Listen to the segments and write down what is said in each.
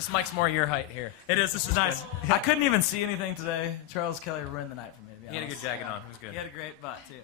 This mic's more your height here. It is. This is nice. I couldn't even see anything today. Charles Kelly ruined the night for me, to be honest. He had a good jacket on. It was good. He had a great butt, too.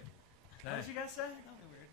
Okay. What did you guys say? Don't be weird.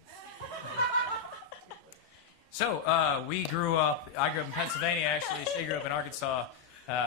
So, we grew up, I grew up in Pennsylvania, actually. Shay grew up in Arkansas.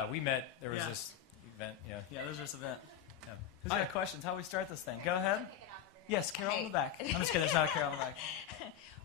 We met, there was this event, Yeah, there's this event. Yeah. Who's got questions? How do we start this thing? Go ahead. Yes, Carol in the back. I'm just kidding. There's not a Carol in the back.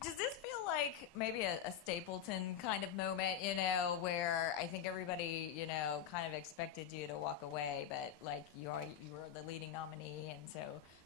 Does this feel like maybe a Stapleton kind of moment, you know, where I think everybody, you know, kind of expected you to walk away, but like you were the leading nominee, and so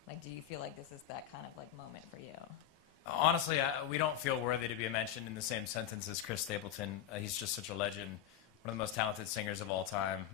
like, do you feel like this is that kind of like moment for you? Honestly, we don't feel worthy to be mentioned in the same sentence as Chris Stapleton. He's just such a legend, one of the most talented singers of all time.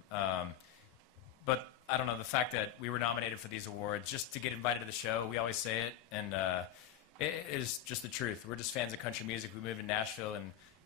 But I don't know, the fact that we were nominated for these awards, just to get invited to the show, we always say it, and it is just the truth. We're just fans of country music. We moved to Nashville in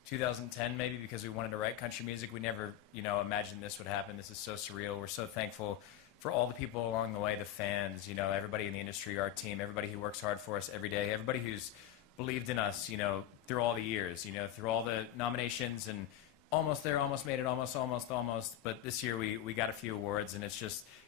2010 maybe because we wanted to write country music. We never, you know, imagined this would happen. This is so surreal. We're so thankful for all the people along the way, the fans, you know, everybody in the industry, our team, everybody who works hard for us every day, everybody who's believed in us, you know, through all the years, you know, through all the nominations and almost there, almost made it, almost. But this year we got a few awards, and it's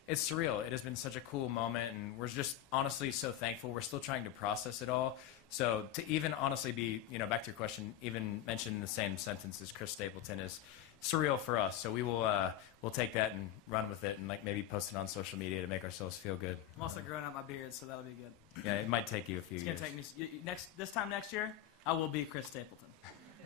surreal. It has been such a cool moment, and we're just honestly so thankful. We're still trying to process it all. So to even honestly be, you know, back to your question, even mention the same sentence as Chris Stapleton is surreal for us. So we will we'll take that and run with it, and like maybe post it on social media to make ourselves feel good. I'm also growing out my beard, so that'll be good. Yeah, it might take you a few years. It's gonna take me this time next year. I will be Chris Stapleton.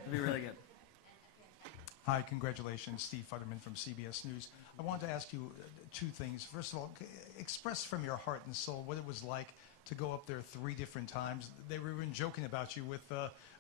It'll be really good. Hi, congratulations, Steve Futterman from CBS News. I wanted to ask you two things. First of all, express from your heart and soul what it was like to go up there 3 different times. They were even joking about you with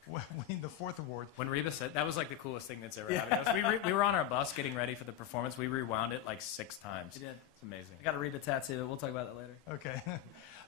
winning the 4th award. When Reba said, that was like the coolest thing that's ever happened to us. We were on our bus getting ready for the performance. We rewound it like 6 times. You did. It's amazing. I got a Reba tattoo, but we'll talk about that later. Okay.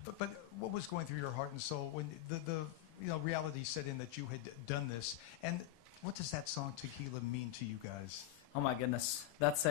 but what was going through your heart and soul when the you know, reality set in that you had done this? And what does that song Tequila mean to you guys? Oh my goodness, that's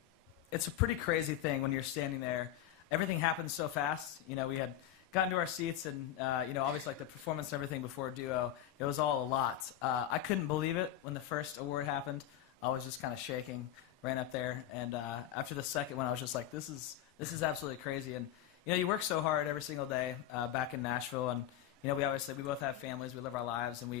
it's a pretty crazy thing when you're standing there. Everything happens so fast. You know, we had gotten to our seats, and you know, obviously like the performance and everything before duo, it was all a lot. I couldn't believe it when the first award happened. I was just kind of shaking, ran up there, and after the second one, I was just like, this is absolutely crazy. And you know, you work so hard every single day back in Nashville, and you know, we both have families, we live our lives, and we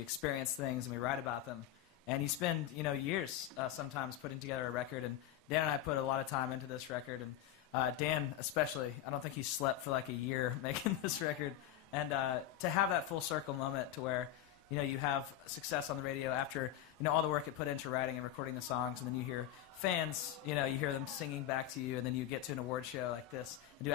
experience things, and we write about them. And you spend, you know, years sometimes putting together a record, and Dan and I put a lot of time into this record, and Dan especially, I don't think he slept for like a year making this record. And to have that full circle moment to where, you know, you have success on the radio after, you know, all the work it put into writing and recording the songs, and then you hear fans, you know, you hear them singing back to you, and then you get to an award show like this, and to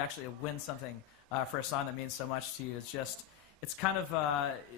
actually win something for a song that means so much to you, it's kind of,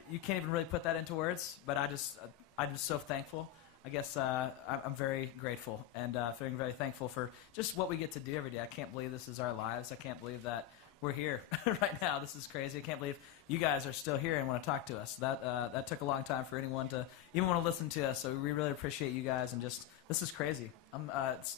you can't even really put that into words, but I'm just so thankful. I guess I'm very grateful and feeling very thankful for just what we get to do every day. I can't believe this is our lives. I can't believe that we're here right now. This is crazy. I can't believe you guys are still here and want to talk to us. That took a long time for anyone to even want to listen to us, so we really appreciate you guys, and just, this is crazy.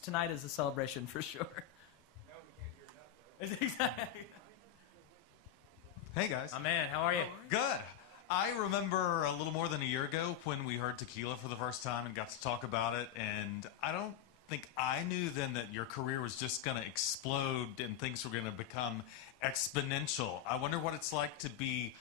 Tonight is a celebration for sure. Now we can't hear enough, Exactly. Hey guys. Oh man, how are you? Good. I remember a little more than a year ago when we heard Tequila for the first time and got to talk about it, and I don't think I knew then that your career was just going to explode and things were going to become exponential. I wonder what it's like to be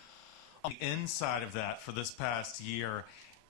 on the inside of that for this past year,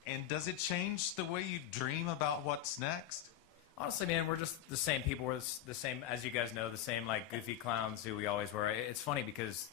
and does it change the way you dream about what's next? Honestly, man, we're just the same people. We're the same, as you guys know, the same like goofy clowns who we always were. It's funny because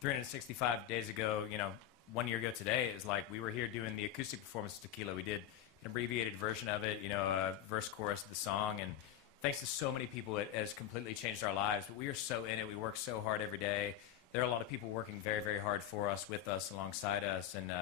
365 days ago, you know, 1 year ago today, is like we were here doing the acoustic performance of Tequila. We did an abbreviated version of it, you know, a verse, chorus of the song, and thanks to so many people, it has completely changed our lives. But we are so in it. We work so hard every day. There are a lot of people working very, very hard for us, with us, alongside us, and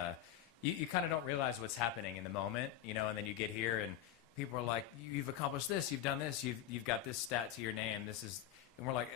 you kind of don't realize what's happening in the moment, you know, and then you get here and people are like, you've accomplished this, you've done this, you've got this stat to your name, this is, and we're like,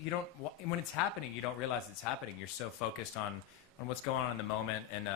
you don't, when it's happening, you don't realize it's happening. You're so focused on what's going on in the moment. And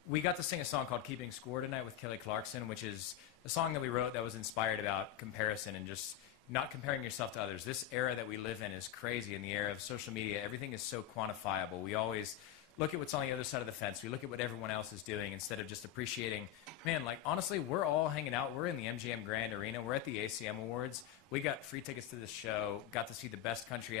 we got to sing a song called Keeping Score tonight with Kelly Clarkson, which is a song that we wrote that was inspired about comparison and just not comparing yourself to others. This era that we live in is crazy. In the era of social media, everything is so quantifiable. We always look at what's on the other side of the fence. We look at what everyone else is doing instead of just appreciating, man, like, honestly, we're all hanging out. We're in the MGM Grand Arena. We're at the ACM Awards. We got free tickets to this show, got to see the best country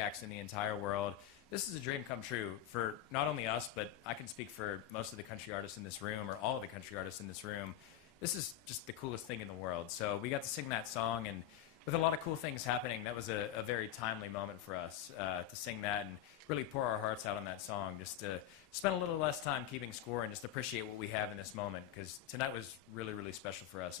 acts in the entire world. This is a dream come true for not only us, but I can speak for most of the country artists in this room, or all of the country artists in this room. This is just the coolest thing in the world. So we got to sing that song, and with a lot of cool things happening, that was a very timely moment for us to sing that and really pour our hearts out on that song, just to spend a little less time keeping score and just appreciate what we have in this moment, because tonight was really, really special for us.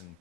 And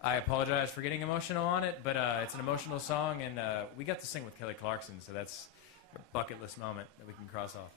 I apologize for getting emotional on it, but it's an emotional song, and we got to sing with Kelly Clarkson, so that's a bucket list moment that we can cross off.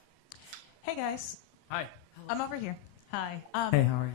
Hey, guys. Hi. I'm over here. Hi. Hey, how are you?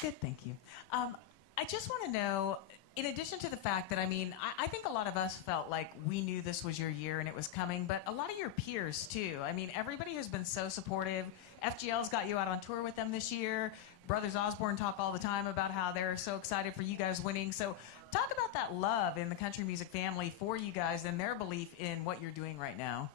Good, thank you. I just want to know, in addition to the fact that, I mean, I think a lot of us felt like we knew this was your year and it was coming, but a lot of your peers, too. I mean, everybody has been so supportive. FGL's got you out on tour with them this year. Brothers Osborne talk all the time about how they're so excited for you guys winning. So talk about that love in the country music family for you guys and their belief in what you're doing right now.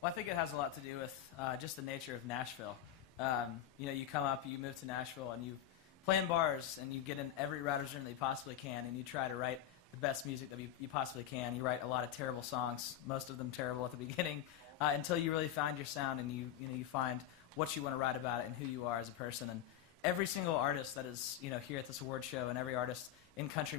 Well, I think it has a lot to do with just the nature of Nashville. You know, you come up, you move to Nashville, and you play in bars, and you get in every writer's room that you possibly can, and you try to write the best music that you possibly can. You write a lot of terrible songs, most of them terrible at the beginning, until you really find your sound, and you find what you want to write about it and who you are as a person. And every single artist that is here at this award show, and every artist in country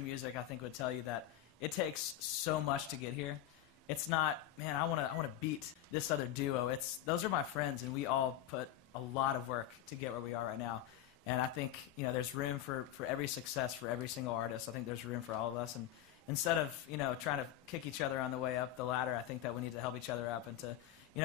music, I think would tell you that it takes so much to get here. It's not, man, I want to beat this other duo. Those are my friends, and we all put a lot of work to get where we are right now. And I think there's room for every success for every single artist. I think there's room for all of us. And instead of trying to kick each other on the way up the ladder, I think that we need to help each other up and to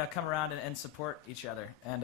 come around and support each other. And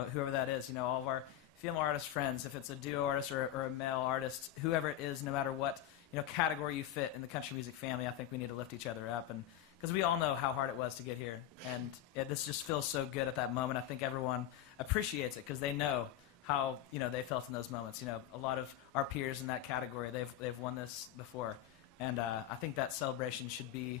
whoever that is, all of our female artist friends, if it's a duo artist or a male artist, whoever it is, no matter what category you fit in the country music family, I think we need to lift each other up. And because we all know how hard it was to get here, and this just feels so good at that moment. I think everyone appreciates it because they know how they felt in those moments. A lot of our peers in that category, they've won this before, and I think that celebration should be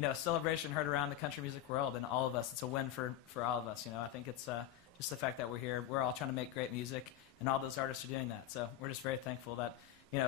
a celebration heard around the country music world, and all of us. It's a win for all of us. I think it's just the fact that we're here. We're all trying to make great music, and all those artists are doing that. So we're just very thankful that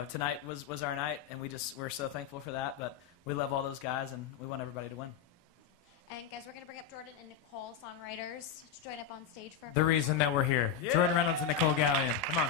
tonight was our night, and we're so thankful for that. But we love all those guys, and we want everybody to win. And guys, we're going to bring up Jordan and Nicole, songwriters, to join up on stage for the reason that we're here. Yeah. Jordan Reynolds and Nicole Gallion. Come on.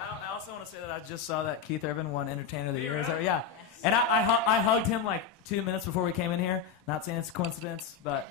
I also want to say that I just saw that Keith Urban won Entertainer of the Year. Yeah. And I hugged him like 2 minutes before we came in here. Not saying it's a coincidence, but...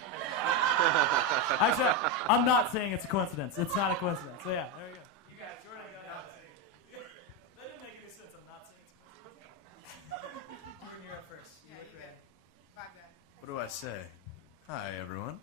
Actually, I'm not saying it's a coincidence. It's not a coincidence. So yeah, there we go. You guys, Jordan, that didn't make any sense. I'm not saying it's a coincidence. Jordan, you're up first. You look great. Bye, guys. What do I say? Hi, everyone.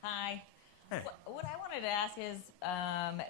Hi. Hey. What I wanted to ask is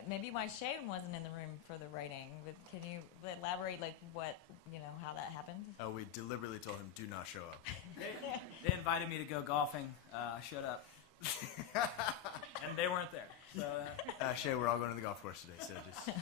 maybe why Shay wasn't in the room for the writing. But can you elaborate, like what how that happened? Oh, we deliberately told him do not show up. They invited me to go golfing. I showed up, and they weren't there. So Shay, we're all going to the golf course today. So just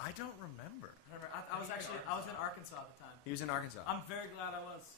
I don't remember. I was in Arkansas at the time. He was in Arkansas. I'm very glad I was.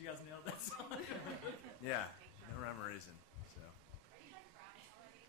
You guys nailed that song. Yeah, no rhyme or reason. So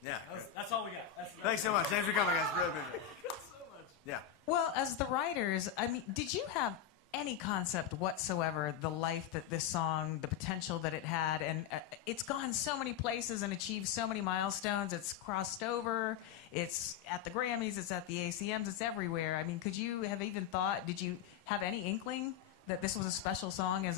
yeah, that's all we got. Thanks so much. Thanks for coming, guys. Really appreciate it. So much. Yeah. Well, as the writers, I mean, did you have any concept whatsoever, the life that this song, the potential that it had, and it's gone so many places and achieved so many milestones. It's crossed over. It's at the Grammys. It's at the ACMs. It's everywhere. I mean, could you have even thought, did you have any inkling that this was a special song as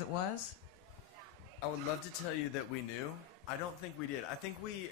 it was? I would love to tell you that we knew. I don't think we did. I think we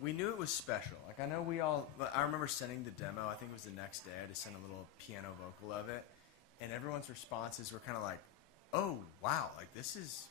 knew it was special. Like, I know I remember sending the demo. I think it was the next day. I just sent a little piano vocal of it. And everyone's responses were kind of like, oh, wow, like this is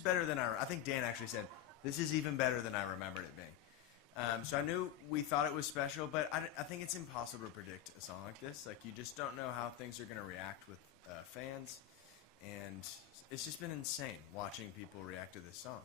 better than I think Dan actually said, this is even better than I remembered it being. So I knew we thought it was special, but I think it's impossible to predict a song like this. Like, you just don't know how things are going to react with fans. And it's just been insane watching people react to this song,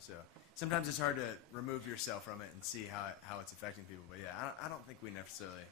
So sometimes it's hard to remove yourself from it and see how it's affecting people. But yeah, I don't think we necessarily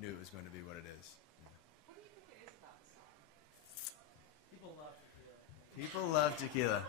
knew it was going to be what it is. People love to do it. People love tequila.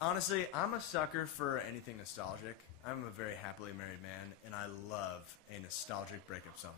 Honestly, I'm a sucker for anything nostalgic. I'm a very happily married man, and I love a nostalgic breakup song.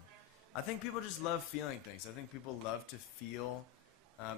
I think people just love feeling things. I think people love to feel,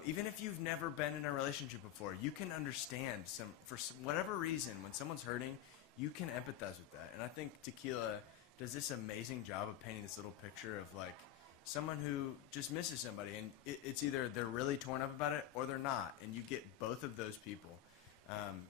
even if you've never been in a relationship before, you can understand for whatever reason, when someone's hurting, you can empathize with that. And I think tequila does this amazing job of painting this little picture of like someone who just misses somebody, and it's either they're really torn up about it or they're not, and you get both of those people.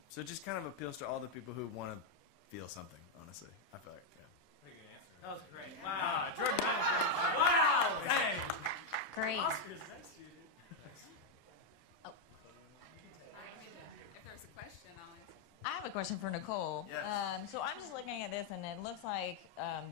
So it just kind of appeals to all the people who want to feel something, honestly. I feel like, yeah. Pretty good answer. That was great. Wow. Jordan, Wow. Dang. Great. Oscar's next to you, dude. If there's a question, I'll answer. I have a question for Nicole. Yes. So I'm just looking at this, and it looks like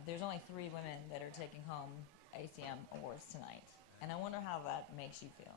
there's only 3 women that are taking home ACM Awards tonight. And I wonder how that makes you feel.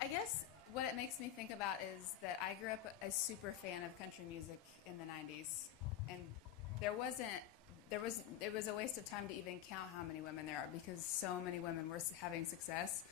I guess what it makes me think about is that I grew up a super fan of country music in the 90s. And it was a waste of time to even count how many women there are because so many women were having success.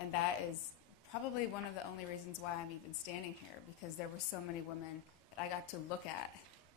And that is probably one of the only reasons why I'm even standing here, because there were so many women that I got to look at.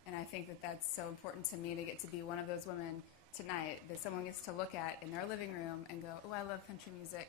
And I think that that's so important to me to get to be one of those women tonight that someone gets to look at in their living room and go, oh, I love country music.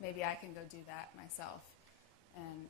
Maybe I can go do that myself. And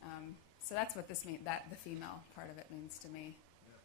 so that's what this means, that the female part of it means to me. Yeah.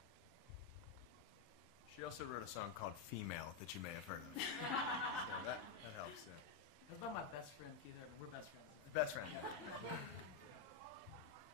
She also wrote a song called Female that you may have heard of. So that helps, yeah. That's about my best friend, Keith Urban. We're best friends. Best friend.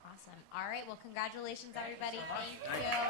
Awesome. All right. Well, congratulations, everybody. Thank you.